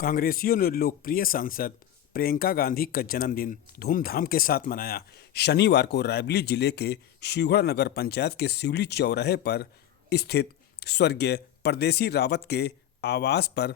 कांग्रेसियों ने लोकप्रिय सांसद प्रियंका गांधी का जन्मदिन धूमधाम के साथ मनाया। शनिवार को रायबरेली जिले के शिवगढ़ नगर पंचायत के शिवली चौराहे पर स्थित स्वर्गीय परदेसी रावत के आवास पर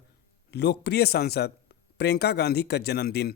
लोकप्रिय सांसद प्रियंका गांधी का जन्मदिन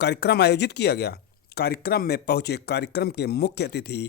कार्यक्रम आयोजित किया गया। कार्यक्रम में पहुंचे कार्यक्रम के मुख्य अतिथि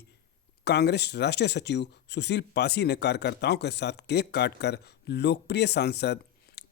कांग्रेस राष्ट्रीय सचिव सुशील पासी ने कार्यकर्ताओं के साथ केक काटकर लोकप्रिय सांसद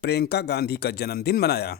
प्रियंका गांधी का जन्मदिन मनाया।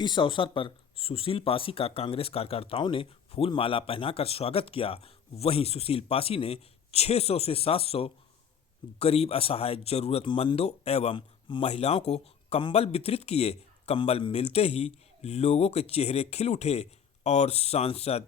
इस अवसर पर सुशील पासी का कांग्रेस कार्यकर्ताओं ने फूल माला पहनाकर स्वागत किया। वहीं सुशील पासी ने 600 से 700 गरीब असहाय जरूरतमंदों एवं महिलाओं को कंबल वितरित किए। कंबल मिलते ही लोगों के चेहरे खिल उठे और सांसद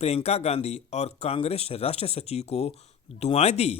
प्रियंका गांधी और कांग्रेस राष्ट्रीय सचिव को दुआएं दी।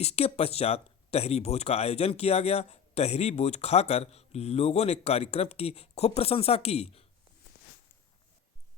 इसके पश्चात तहरी भोज का आयोजन किया गया। तहरी भोज खाकर लोगों ने कार्यक्रम की खूब प्रशंसा की।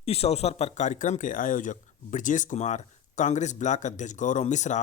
इस अवसर पर कार्यक्रम के आयोजक ब्रजेश कुमार, कांग्रेस ब्लॉक अध्यक्ष गौरव मिश्रा,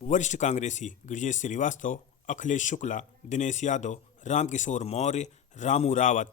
वरिष्ठ कांग्रेसी गिरिजेश श्रीवास्तव, अखिलेश शुक्ला, दिनेश यादव, रामकिशोर मौर्य, रामू रावत,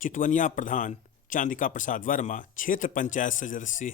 चितवनिया प्रधान चांदिका प्रसाद वर्मा, क्षेत्र पंचायत सदस्य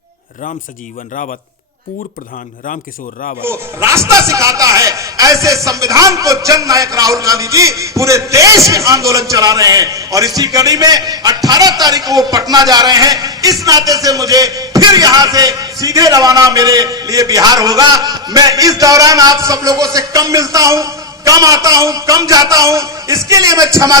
राम सजीवन रावत, पूर्व प्रधान रामकिशोर रावत रास्ता सिखाता है। ऐसे संविधान को जननायक राहुल गांधी जी पूरे देश में आंदोलन चला रहे हैं और इसी कड़ी में 18 तारीख को वो पटना जा रहे हैं। इस नाते से मुझे फिर यहाँ से सीधे रवाना मेरे लिए बिहार होगा। मैं इस दौरान आप सब लोगों से कम मिलता हूँ, कम आता हूँ, कम जाता हूँ, इसके लिए मैं क्षमा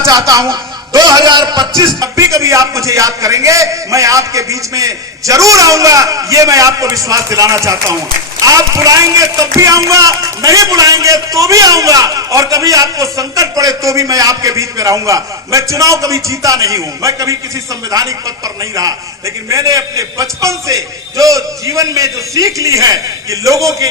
चाहता हूँ। 2025 जब भी कभी आप मुझे याद करेंगे, मैं आपके बीच में जरूर आऊंगा, ये मैं आपको विश्वास दिलाना चाहता हूं। आप बुलाएंगे तब भी आऊंगा, नहीं बुलाएंगे तो भी आऊंगा और कभी आपको संकट पड़े तो भी मैं आपके बीच में रहूंगा। मैं चुनाव कभी जीता नहीं हूं, मैं कभी किसी संवैधानिक पद पर नहीं रहा, लेकिन मैंने अपने बचपन से जो जीवन में जो सीख ली है कि लोगों के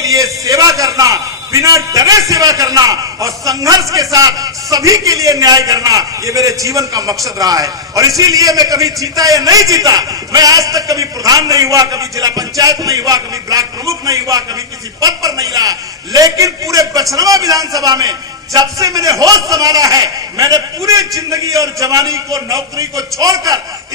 लिए सेवा करना, बिना डरे सेवा करना और संघर्ष के साथ सभी के लिए न्याय करना, ये मेरे जीवन का मकसद रहा है। और इसीलिए मैं कभी जीता या नहीं जीता, मैं आज तक कभी प्रधान नहीं हुआ, कभी जिला पंचायत नहीं हुआ, कभी ब्लॉक प्रमुख नहीं हुआ, कभी किसी पद पर नहीं रहा, लेकिन पूरे बछनवा विधानसभा में जब से मैंने होश संभाला है, मैंने पूरी जिंदगी और जवानी को, नौकरी को छोड़कर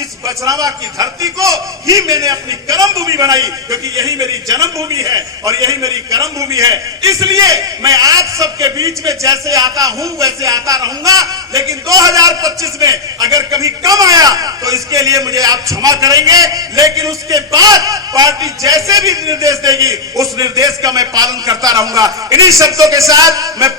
इस बछनवा की धरती को ही मैंने अपनी कर्म भूमि बनाई, क्योंकि यही मेरी जन्म भूमि है और यही मेरी कर्म भूमि है। इसलिए मैं आप सबके बीच में जैसे आता हूं वैसे आता रहूंगा, लेकिन 2025 में अगर कभी कम आया तो इसके लिए मुझे आप क्षमा करेंगे। लेकिन उसके बाद पार्टी जैसे भी निर्देश देगी उस निर्देश का मैं पालन करता रहूंगा। इन्हीं शब्दों के साथ मैं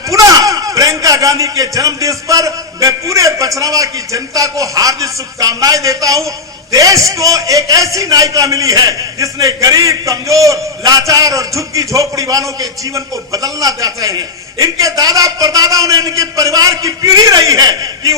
पुनः प्रियंका गांधी के जन्मदिन पर मैं पूरे बछनवा की जनता को हार्दिक शुभकामनाएं देता हूं। देश को एक ऐसी नायिका मिली है जिसने गरीब, कमजोर, लाचार और झुग्गी झोपड़ी वालों के जीवन को बदलना चाहते हैं। इनके दादा परदादाओं ने, इनके परिवार की पीढ़ी रही है कि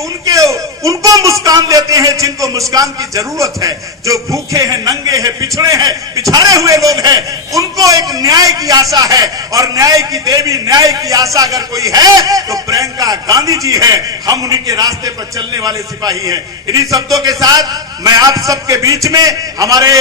उनको मुस्कान देते हैं जिनको मुस्कान की जरूरत है। जो भूखे हैं, नंगे हैं, पिछड़े हैं, पिछाड़े हुए लोग हैं, उनको एक न्याय की आशा है और न्याय की देवी, न्याय की आशा अगर कोई है तो प्रियंका गांधी जी है। हम उन्हीं के रास्ते पर चलने वाले सिपाही हैं। इन्हीं शब्दों के साथ मैं आप सबके बीच में, हमारे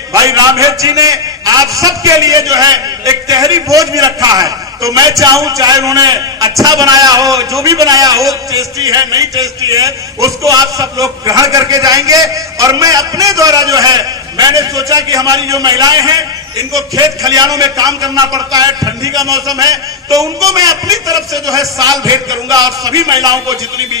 भाई रामहेत जी ने आप सबके लिए जो है एक तहरी भोज भी रखा है, तो मैं चाहूं चाहे उन्होंने अच्छा बनाया हो, जो भी बनाया हो, टेस्टी है नहीं टेस्टी है, उसको आप सब लोग ग्रहण करके जाएंगे। और मैं अपने द्वारा जो है मैंने सोचा कि हमारी जो महिलाएं हैं इनको खेत खलिहानों में काम करना पड़ता है, ठंडी का मौसम है, तो उनको मैं अपनी तरफ से जो है साल भेंट करूंगा और सभी महिलाओं को जितनी भी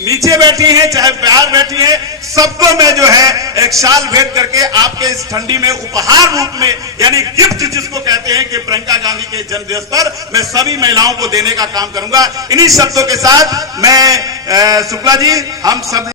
नीचे बैठी हैं चाहे बाहर बैठी हैं, सबको मैं जो है एक साल भेंट करके आपके इस ठंडी में उपहार रूप में, यानी गिफ्ट जिसको कहते हैं कि प्रियंका गांधी के जन्मदिवस पर मैं सभी महिलाओं को देने का काम करूंगा। इन्हीं शब्दों के साथ मैं शुक्ला जी, हम सब